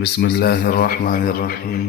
بسم الله الرحمن الرحيم.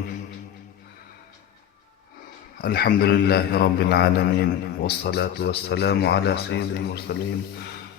الحمد لله رب العالمين، والصلاة والسلام على سيد المرسلين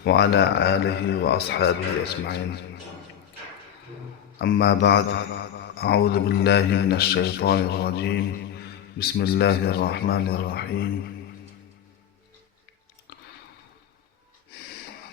وعلى آله وأصحابه أجمعين. أما بعد، أعوذ بالله من الشيطان الرجيم. بسم الله الرحمن الرحيم.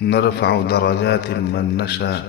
نرفع درجات من نشاء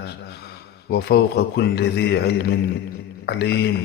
وفوق كل ذي علم علیم.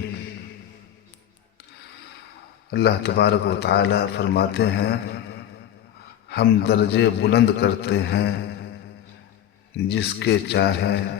اللہ تبارک و تعالی فرماتے ہیں، ہم درجے بلند کرتے ہیں جس کے چاہیں،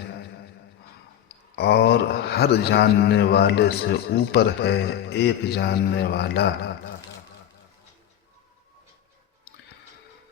اور ہر جاننے والے سے اوپر ہے ایک جاننے والا.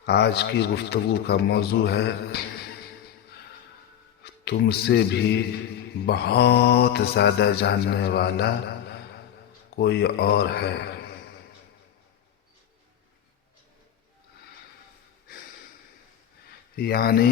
آج کی گفتگو کا موضوع ہے، تم سے بھی بہت زیادہ جاننے والا کوئی اور ہے. یعنی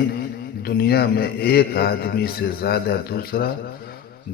دنیا میں ایک آدمی سے زیادہ دوسرا،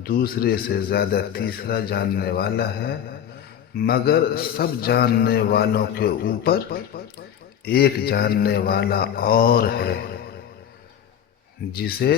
دوسرے سے زیادہ تیسرا جاننے والا ہے، مگر سب جاننے والوں کے اوپر ایک جاننے والا اور ہے، جسے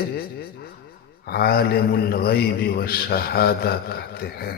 عالم الغیب والشہادہ کہتے ہیں.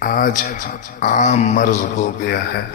آج عام مرض ہو گیا ہے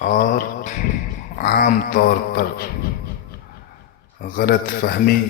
اور عام طور پر غلط فہمی،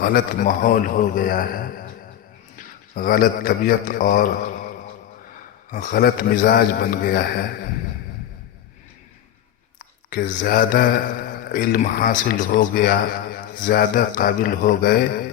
غلط ماحول ہو گیا ہے، غلط طبیعت اور غلط مزاج بن گیا ہے کہ زیادہ علم حاصل ہو گیا، زیادہ قابل ہو گئے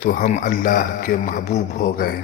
تو ہم اللہ کے محبوب ہو گئے،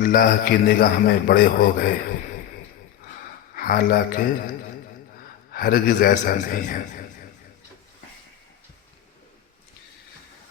اللہ کی نگاہ میں بڑے ہو گئے. حالانکہ ہرگز ایسا نہیں ہے.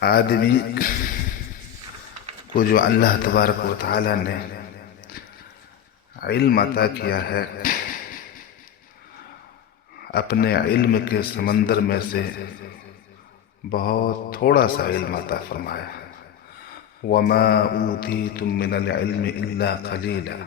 آدمی کو جو اللہ تبارک و تعالی نے علم عطا کیا ہے، اپنے علم کے سمندر میں سے بہت تھوڑا سا علم عطا فرمایا. وَمَا أُوتِيتُم مِّنَ الْعِلْمِ إِلَّا قَلِيلًا.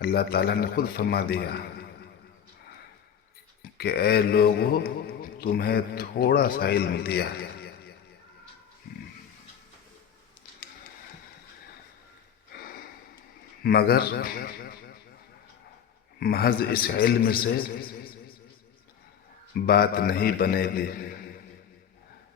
اللہ تعالیٰ نے خود فرما دیا کہ اے لوگو، تمہیں تھوڑا سا علم دیا. مگر محض اس علم سے بات نہیں بنے گی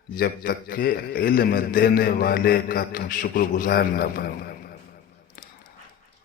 جب تک کہ علم دینے والے کا تم شکر گزار نہ بنو.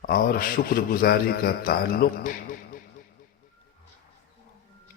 اور شکر گزاری کا تعلق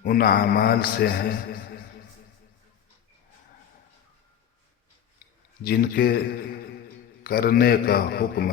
ان اعمال سے ہے جن کے کرنے کا حکم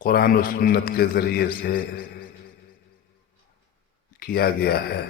قرآن و سنت کے ذریعے سے کیا گیا ہے.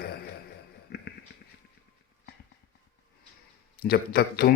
جب تک تم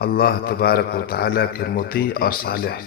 اللہ تبارک و تعالی کے مطیع اور صالح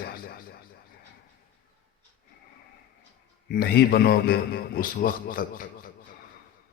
نہیں بنو گے، اس وقت تک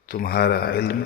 تمہارا علم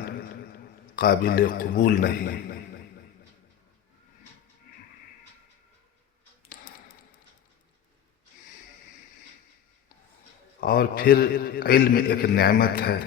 قابل قبول نہیں. اور پھر علم ایک نعمت ہے،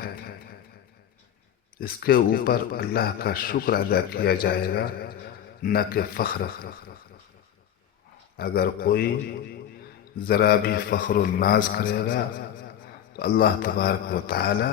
اس کے اوپر اللہ کا شکر ادا کیا جائے گا، نہ کہ فخر. اگر کوئی ذرا بھی فخر و ناز کرے گا تو اللہ تبارک و تعالی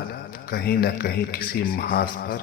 کہیں نہ کہیں کسی محاذ پر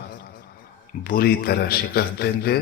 بری طرح شکست دیں گے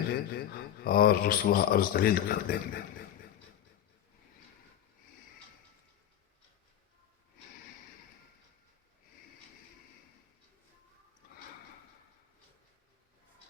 اور رسوا اور ذلیل کر دیں گے.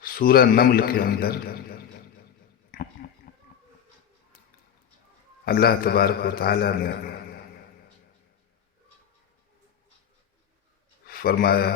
سورہ نمل کے اندر اللہ تبارک و تعالی نے فرمایا،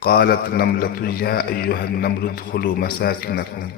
قالت نملة یا ایہا النمل ادخلوا مساکنکم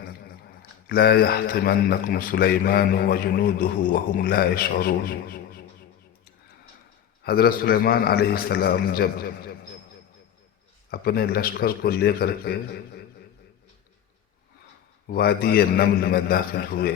لا يحطمنکم سلیمان وجنودہ وهم لا يشعرون. حضرت سلیمان علیہ السلام جب اپنے لشکر کو لے کر کے وادی نمل میں داخل ہوئے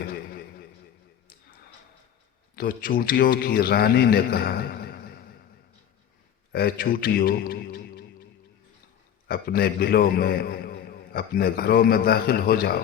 تو چونٹیوں کی رانی نے کہا، اے چونٹیوں، اپنے بلوں میں، اپنے گھروں میں داخل ہو جاؤ،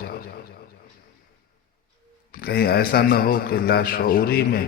کہیں ایسا نہ ہو کہ لاشعوری میں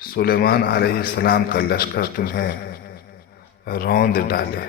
سلیمان علیہ السلام کا لشکر تمہیں روند ڈالے۔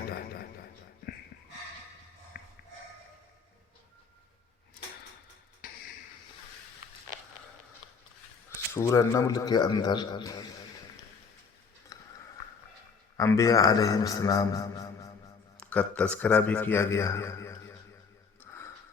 سورہ نمل کے اندر انبیاء علیہ السلام کا تذکرہ بھی کیا گیا ہے،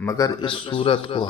مگر اس سورت کو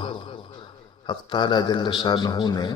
حق تعالی جل شانہ نے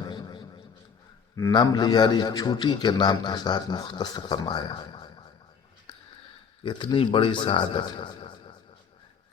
نمل یعنی چونٹی کے نام کے ساتھ مختص فرمایا۔ اتنی بڑی سعادت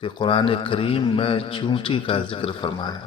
کہ قرآن کریم میں چونٹی کا ذکر فرمایا،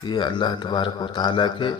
یہ اللہ تبارک و تعالیٰ کے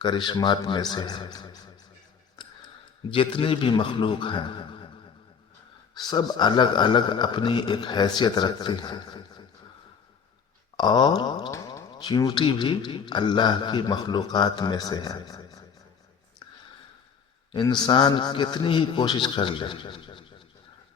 کرشمات میں سے ہے۔ جتنی بھی مخلوق ہیں سب الگ الگ اپنی ایک حیثیت رکھتی ہیں، اور چونٹی بھی اللہ کی مخلوقات میں سے ہے۔ انسان کتنی ہی کوشش کر لے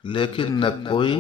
لیکن نہ کوئی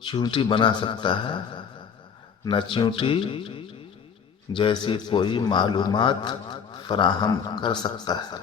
چونٹی بنا سکتا ہے، نہ چونٹی جیسی کوئی معلومات فراہم کر سکتا ہے۔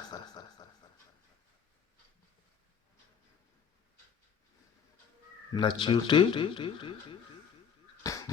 نہ چونٹی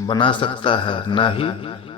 بنا سکتا ہے، نہ ہی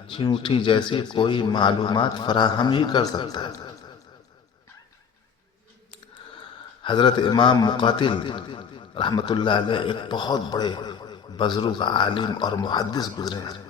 چونٹی جیسی کوئی معلومات فراہم ہی کر سکتا ہے۔ حضرت امام مقاتل رحمت اللہ علیہ ایک بہت بڑے بزرگ عالم اور محدث گزرے ہیں۔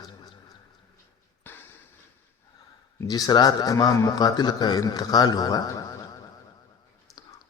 جس رات امام مقاتل کا انتقال ہوا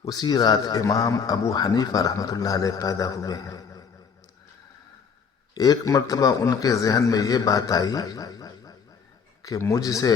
اسی رات امام ابو حنیفہ رحمت اللہ علیہ پیدا ہوئے ہیں۔ ایک مرتبہ ان کے ذہن میں یہ بات آئی کہ مجھ سے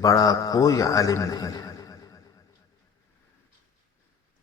بڑا کوئی عالم نہیں ہے۔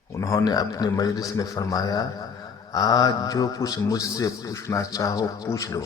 انہوں نے اپنی مجلس میں فرمایا، آج جو کچھ مجھ سے پوچھنا چاہو پوچھ لو۔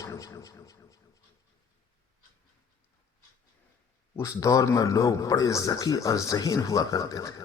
اس دور میں لوگ بڑے ذکی اور ذہین ہوا کرتے تھے۔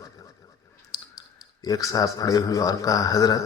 ایک صاحب کھڑے ہوئے اور کہا، حضرت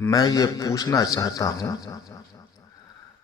میں یہ پوچھنا چاہتا ہوں،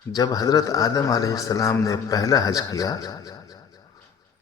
جب حضرت آدم علیہ السلام نے پہلا حج کیا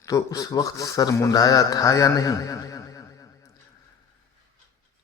تو اس وقت سر منڈایا تھا یا نہیں؟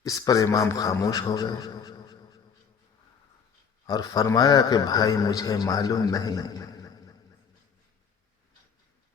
اس پر امام خاموش ہو گئے اور فرمایا کہ بھائی مجھے معلوم نہیں۔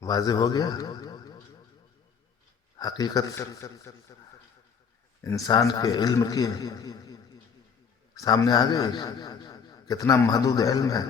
واضح ہو گیا، حقیقت انسان کے علم کی سامنے آ گئی، کتنا محدود علم ہے۔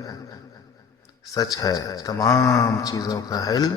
سچ ہے تمام چیزوں کا علم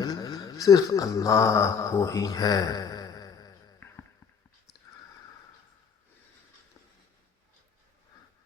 صرف اللہ کو ہی ہے۔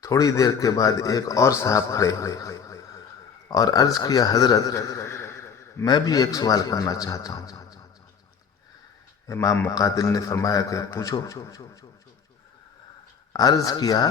تھوڑی دیر کے بعد ایک اور صاحب کھڑے ہوئے اور عرض کیا، حضرت میں بھی ایک سوال کرنا چاہتا ہوں۔ امام مقاتل نے فرمایا کہ پوچھو۔ عرض کیا،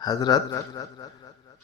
حضرت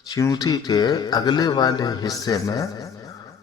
چونٹی کے اگلے والے حصے میں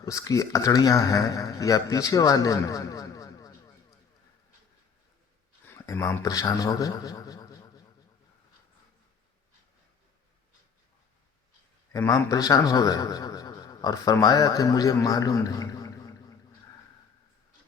اس کی اتڑیاں ہیں یا پیچھے والے میں؟ امام پریشان ہو گئے۔ امام پریشان ہو گئے اور فرمایا کہ مجھے معلوم نہیں،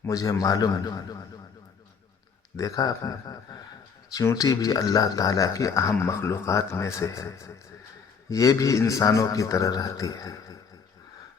مجھے معلوم نہیں۔ دیکھا آپ نے، چونٹی بھی اللہ تعالیٰ کی اہم مخلوقات میں سے ہے، یہ بھی انسانوں کی طرح رہتی ہے۔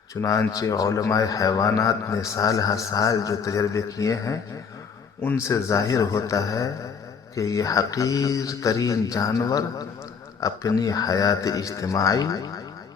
چنانچہ علماء حیوانات نے سال ہر سال جو تجربے کیے ہیں ان سے ظاہر ہوتا ہے کہ یہ حقیر ترین جانور اپنی حیات اجتماعی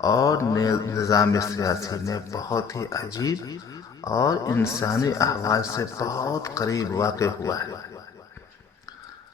اور نظام سیاسی میں بہت ہی عجیب اور انسانی احوال سے بہت قریب واقع ہوا ہے۔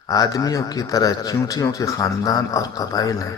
آدمیوں کی طرح چونٹیوں کے خاندان اور قبائل ہیں،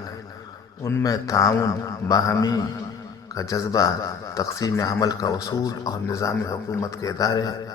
ان میں تعاون، باہمی کا جذبہ، تقسیم عمل کا اصول اور نظام حکومت کے ادارے ہیں۔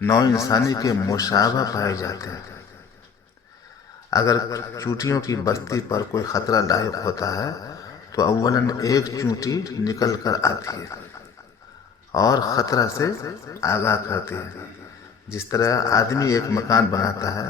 نو انسانی کے مشابہ پائے جاتے ہیں۔ اگر چونٹیوں کی بستی پر کوئی خطرہ لاحق ہوتا ہے تو اولاً ایک چونٹی نکل کر آتی ہے اور خطرہ سے آگاہ کرتی ہے۔ جس طرح آدمی ایک مکان بناتا ہے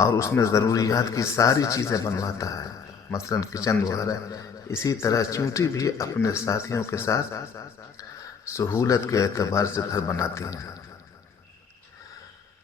اور اس میں ضروریات کی ساری چیزیں بنواتا ہے، مثلاً کچن وغیرہ، اسی طرح چونٹی بھی اپنے ساتھیوں کے ساتھ سہولت کے اعتبار سے گھر بناتی ہیں۔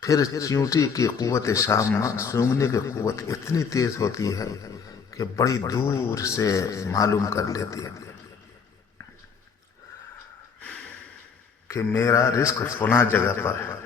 پھر چونٹی کی قوت شامہ سونگنے کی قوت اتنی تیز ہوتی ہے کہ بڑی دور سے معلوم کر لیتی ہے کہ میرا رزق فلاں جگہ پر ہے،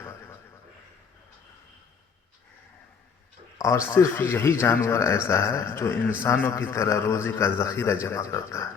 اور صرف یہی جانور ایسا ہے جو انسانوں کی طرح روزی کا ذخیرہ جمع کرتا ہے۔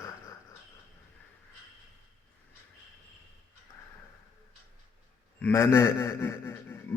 میں نے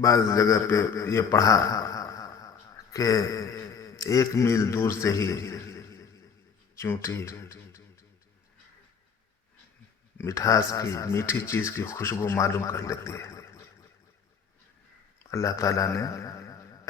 بعض جگہ پہ یہ پڑھا کہ 1 میل دور سے ہی چونٹی مٹھاس کی، میٹھی چیز کی خوشبو معلوم کر لیتی ہے۔ اللہ تعالیٰ نے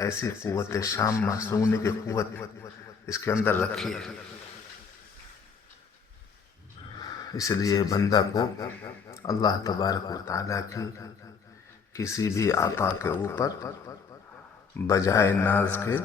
ایسی قوت شامہ سونگنے کی قوت اس کے اندر رکھی ہے۔ اس لیے بندہ کو اللہ تبارک و تعالیٰ کی کسی بھی عطا کے اوپر بجائے ناز کے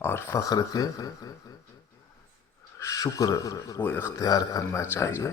اور فخر کے شکر کو اختیار کرنا چاہیے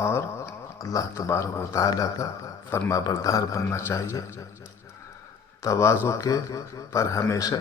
اور اللہ تبارک و تعالیٰ کا فرما بردار بننا چاہیے، تواضع کے پر ہمیشہ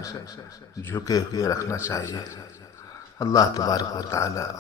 جھکے ہوئے رکھنا چاہیے۔ اللہ تبارک و تعالیٰ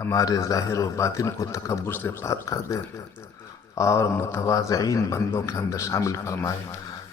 ہمارے ظاہر و باطن کو تکبر سے پاک کر دے اور متواضعین بندوں کے اندر شامل فرمائے،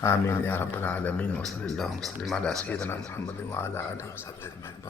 آمین یا رب العالمین۔ وصلی اللہ وسلم علی سیدنا محمد وعلی آلہ وصحبہ اجمعین۔